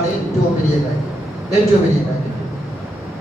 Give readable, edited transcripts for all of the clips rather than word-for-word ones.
എന്നതാണ് ഏറ്റവും വലിയ കാര്യം.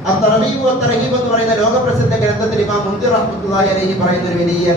അത്തർഗീബ് വത്തർഹീബ് എന്ന് പറയുന്ന ലോകപ്രസിദ്ധ ഗ്രന്ഥത്തിൽ ഇമാം മുൻദിർ റഹ്മത്തുള്ളാഹി അലൈഹി പറയുന്ന ഒരു വലിയ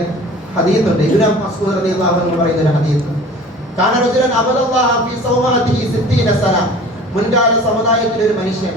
ഹദീസ് ഉണ്ട്. ഇബ്നു മസ്ഊദ് റളിയല്ലാഹു അൻഹു പറയുന്ന ഒരു ഹദീസ്. കാന റജുലൻ അബദല്ലാഹ ഫീ സൗമഅതിഹി 60 സന. മുൻകാല സമുദായത്തിൽ ഒരു മനുഷ്യൻ,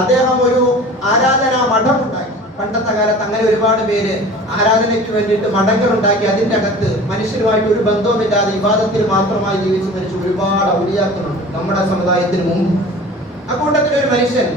അദ്ദേഹം ഒരു ആരാധനാ മഠം ഉണ്ടാക്കി. പണ്ടത്തെ കാലത്ത് അങ്ങനെ ഒരുപാട് പേര് ആരാധനയ്ക്ക് വേണ്ടിയിട്ട് മഠങ്ങൾ ഉണ്ടാക്കി അതിൻ്റെ അകത്ത് മനുഷ്യരുമായിട്ട് ഒരു ബന്ധവുമില്ലാതെ ഇബാദത്തിൽ മാത്രമായി ജീവിച്ച് മരിച്ച ഒരുപാട് ഔലിയാക്കളുണ്ട് നമ്മുടെ സമുദായത്തിന് മുമ്പ്. അക്കൂട്ടത്തിൽ ഒരു മനുഷ്യൻ,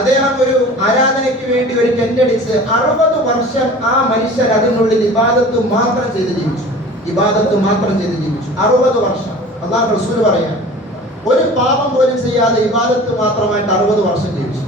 അദ്ദേഹം ഒരു ആരാധനയ്ക്ക് വേണ്ടി ഒരു ടെന്റ് അടിച്ച് 60 വർഷം ആ മനുഷ്യൻ അതിനുള്ളിൽ ഇബാദത്ത് മാത്രം ചെയ്ത് ജീവിച്ചു. 60 വർഷം. അല്ലാഹു റസൂൽ പറയാം, ഒരു പാപം പോലും ചെയ്യാതെ ഇബാദത്ത് മാത്രമായിട്ട് 60 വർഷം ജീവിച്ചു.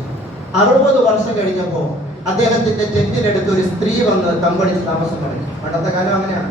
60 വർഷം കഴിഞ്ഞപ്പോൾ അദ്ദേഹത്തിന്റെ ടെന്റിനടുത്ത് ഒരു സ്ത്രീ വന്ന് തമ്പടിച്ച് താമസം തുടങ്ങി. പണ്ടത്തെ കാലം അങ്ങനെയാണ്.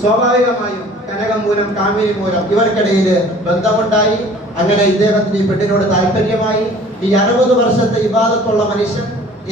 സ്വാഭാവികമായും കനകം മൂലം കാമിനി മൂലം ഇവർക്കിടയിൽ ബന്ധമുണ്ടായി. അങ്ങനെ ഇദ്ദേഹത്തിന് ഈ പെണ്ണിനോട് താല്പര്യമായി. ഈ 60 വർഷത്തെ ഇബാദത്തുള്ള മനുഷ്യൻ,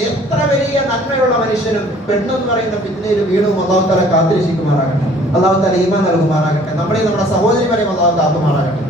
എത്ര വലിയ നന്മയുള്ള മനുഷ്യനും പെണ്ണെന്ന് പറയുന്ന ഫിത്നയിൽ വീണു അല്ലാഹു തആല കാത്തിരക്ഷിക്കുമാറാകട്ടെ. അല്ലാഹു തആല ഈമാൻ നൽകുമാറാകട്ടെ. നമ്മുടെ സഹോദരിമാരെയും അല്ലാഹു കാത്തുമാറാകട്ടെ.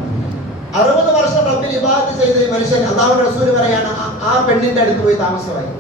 60 വർഷം റബ്ബിൽ ഇബാദത്ത് ചെയ്ത ഈ മനുഷ്യൻ, അല്ലാഹുവിന്റെ റസൂൽ പറയാണ്, ആ പെണ്ണിന്റെ അടുത്ത് പോയി താമസമായി.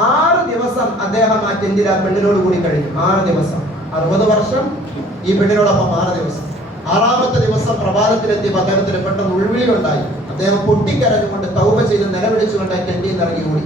6 ദിവസം അദ്ദേഹം ആ ടെന്റിൽ ആ പെണ്ണിനോട് കൂടി കഴിഞ്ഞു. 6 ദിവസം. 60 വർഷം ഈ പെണ്ണിനോടൊപ്പം 6 ദിവസം. 6ാമത്തെ ദിവസം പ്രഭാതത്തിലെത്തിയപ്പോൾ അദ്ദേഹത്തിന് പെട്ടെന്ന് ഉൾവിളി ഉണ്ടായി. അദ്ദേഹം പൊട്ടിക്കരഞ്ഞുകൊണ്ട് തൗബ ചെയ്ത് നിലവിളിച്ചുകൊണ്ട് ആ ടെന്റിൽ നിന്ന് ഇറങ്ങി ഓടി.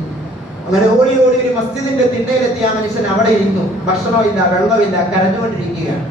അങ്ങനെ ഓടി ഒരു മസ്ജിദിന്റെ തിണ്ണയിലെത്തിയ ആ മനുഷ്യൻ അവിടെ ഇരുന്നു. ഭക്ഷണമില്ല, വെള്ളമില്ല, കരഞ്ഞുകൊണ്ടിരിക്കുകയാണ്.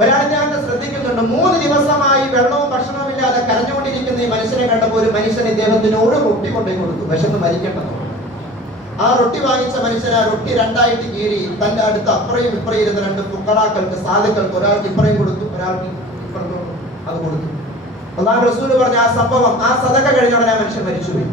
ഒരാൾ ഞാൻ ശ്രദ്ധിക്കുന്നുണ്ട്, 3 ദിവസമായി വെള്ളവും ഭക്ഷണവും ഇല്ലാതെ കരഞ്ഞുകൊണ്ടിരിക്കുന്ന ഈ മനുഷ്യനെ കണ്ടപ്പോൾ ഒരു മനുഷ്യൻ ഇദ്ദേഹത്തിന് ഒരു റൊട്ടി കൊണ്ടുപോയി കൊടുത്തു, വിശന്ന് മരിക്കേണ്ടത്. ആ റൊട്ടി വാങ്ങിച്ച മനുഷ്യൻ ആ റൊട്ടി 2ആയിട്ട് കീറി തന്റെ അടുത്ത് അപ്പുറയും ഇപ്പുറയും ഇരുന്ന 2 ഫുഖറാക്കൾക്ക്, സാധുക്കൾക്ക്, ഒരാൾക്ക് ഇപ്പുറയും കൊടുത്തു, ഒരാൾക്ക് ഇപ്പുറത്തും അത് കൊടുത്തു. അല്ലാഹു റസൂൽ പറഞ്ഞ ആ സംഭവം, ആ സദഖ കഴിഞ്ഞ ഉടനെ ആ മനുഷ്യൻ മരിച്ചുപോയി.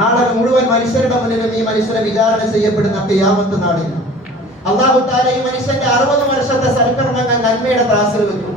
നാളെ മുഴുവൻ മനുഷ്യരുടെ മുന്നിലും ഈ മനുഷ്യനെ വിചാരണ ചെയ്യപ്പെടുന്ന ഖിയാമത്ത് നാളിൽ അല്ലാഹു തആല ഈ മനുഷ്യന്റെ 60 വർഷത്തെ സൽക്കർമ്മങ്ങൾ നന്മയുടെ ത്രാസിൽ വെക്കും.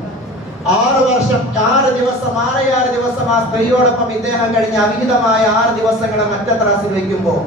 6 വർഷം 6 ദിവസം 6 ദിവസം ആ സ്ത്രീയോടൊപ്പം ഇദ്ദേഹം കഴിഞ്ഞ അവിഹിതമായ 6 ദിവസങ്ങളെ മറ്റേ ത്രാസിൽ വെക്കുമ്പോൾ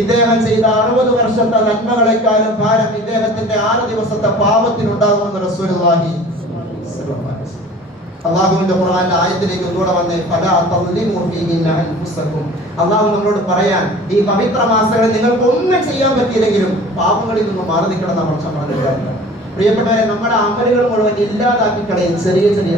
ഇദ്ദേഹം ചെയ്ത 60 വർഷത്തെ നന്മകളെക്കാളും ഭാരം ഇദ്ദേഹത്തിന്റെ 6 ദിവസത്തെ പാപത്തിനുണ്ടാകുമെന്ന് റസൂലുള്ളാഹി സ്വല്ലല്ലാഹു അലൈഹി വസല്ലം. അല്ലാഹുവിന്റെ ഖുർആനിലെ ആയത്തിലേക്ക് ഒന്നുകൂടെ വന്നേ, ഫലാ തദ്ലിമു ഫീഹിന്ന അൻഫുസകും. അല്ലാഹു നമ്മളോട് പറയാൻ, ഈ പവിത്ര മാസങ്ങളിൽ നിങ്ങൾക്ക് ഒന്നും ചെയ്യാൻ പറ്റിയില്ലെങ്കിലും പാപങ്ങളിൽ നിന്ന് മാറി നിൽക്കണം നമ്മൾ പറഞ്ഞിട്ടുണ്ട്. പ്രിയപ്പെട്ടവരെ, നമ്മുടെ അമലുകൾ മുഴുവൻ ഇല്ലാതാക്കി കളയും ചെറിയ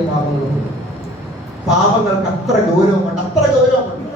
പാപങ്ങൾക്ക് അത്ര ഗൗരവമുണ്ട്.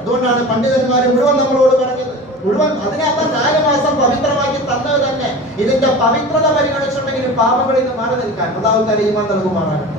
അതുകൊണ്ടാണ് പണ്ഡിതന്മാർ മുഴുവൻ നമ്മളോട് പറഞ്ഞത്, മുഴുവൻ അതിനകത്ത് 4 മാസം പവിത്രമാക്കി തന്നത് തന്നെ ഇതിന്റെ പവിത്രത പരിഗണിച്ചിട്ടുണ്ടെങ്കിൽ പാപങ്ങളിൽ നിന്ന് മാറി നിൽക്കാൻ അല്ലാഹു തആല ഈമാൻ നൽകുമാറാകട്ടെ.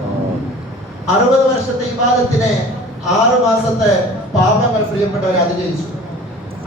60 വർഷത്തെ ഇബാദത്തിനെ 6 മാസത്തെ പാപങ്ങൾ പ്രിയപ്പെട്ടവരെ അതിജയിച്ചു.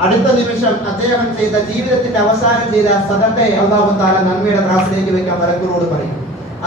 അടുത്ത നിമിഷം അദ്ദേഹം ചെയ്ത ജീവിതത്തിന്റെ അവസാനം ചെയ്ത സദഖയെ അല്ലാഹു തആല നന്മയുടെ ത്രാസിലേക്ക് വെക്കാൻ മലക്കുകളോട് പറയും.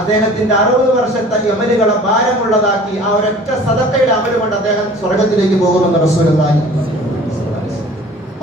അദ്ദേഹത്തിന്റെ 60 വർഷത്തെ അമലുകളെ ഭാരമുള്ളതാക്കി ആ ഒരൊറ്റ സദഖയുടെ അമല് കൊണ്ട് അദ്ദേഹം സ്വർഗ്ഗത്തിലേക്ക് പോകുമെന്ന് റസൂലുള്ളാഹി.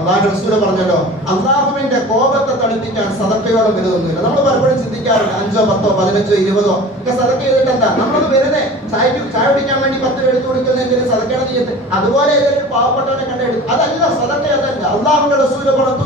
അല്ലാഹു റസൂൽ പറഞ്ഞല്ലോ, അല്ലാഹുവിന്റെ കോപത്തെ തണുപ്പിക്കാൻ സദഖയോളം വലുതൊന്നുമില്ല. നമ്മൾ പലപ്പോഴും ചിന്തിക്കാറുണ്ട്, 5, 10, 15, 20 ഒക്കെ സദഖ ചെയ്തിട്ട് എന്താ, നമ്മളത് വെറുതെ ചായ കുടിക്കാൻ വേണ്ടി 10 എടുത്തു കൊടുക്കുന്നതിന് സദഖയുടെ നീയത്ത്, അതുപോലെ ഏതൊരു പാവപ്പെട്ടവനെ കണ്ടെടുക്കും, അതല്ല സദഖ. അതല്ല അല്ലാഹുവിന്റെ റസൂൽ പറഞ്ഞു,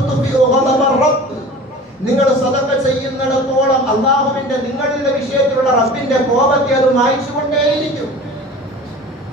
നിങ്ങൾ സദഖ ചെയ്യുന്നിടത്തോളം അല്ലാഹുവിന്റെ നിങ്ങളുടെ വിഷയത്തിലുള്ള റബ്ബിന്റെ കോപത്തെ അത് മായ്ച്ചുകൊണ്ടേയിരിക്കും.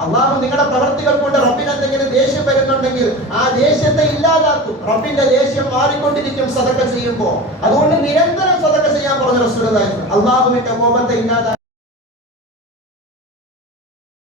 അല്ലാഹു നിങ്ങളുടെ പ്രവർത്തികൾ കൊണ്ട് റബ്ബിന് എന്തെങ്കിലും ദേഷ്യം വരുന്നുണ്ടെങ്കിൽ ആ ദേഷ്യത്തെ ഇല്ലാതാക്കും. റബ്ബിന്റെ ദേഷ്യം മാറിക്കൊണ്ടിരിക്കും സദഖ ചെയ്യുമ്പോൾ. അതുകൊണ്ട് നിരന്തരം സദഖ ചെയ്യാൻ പറഞ്ഞ റസൂലുള്ളാഹി. അല്ലാഹുവിന്റെ കോപത്തെ ഇല്ലാതാക്കും.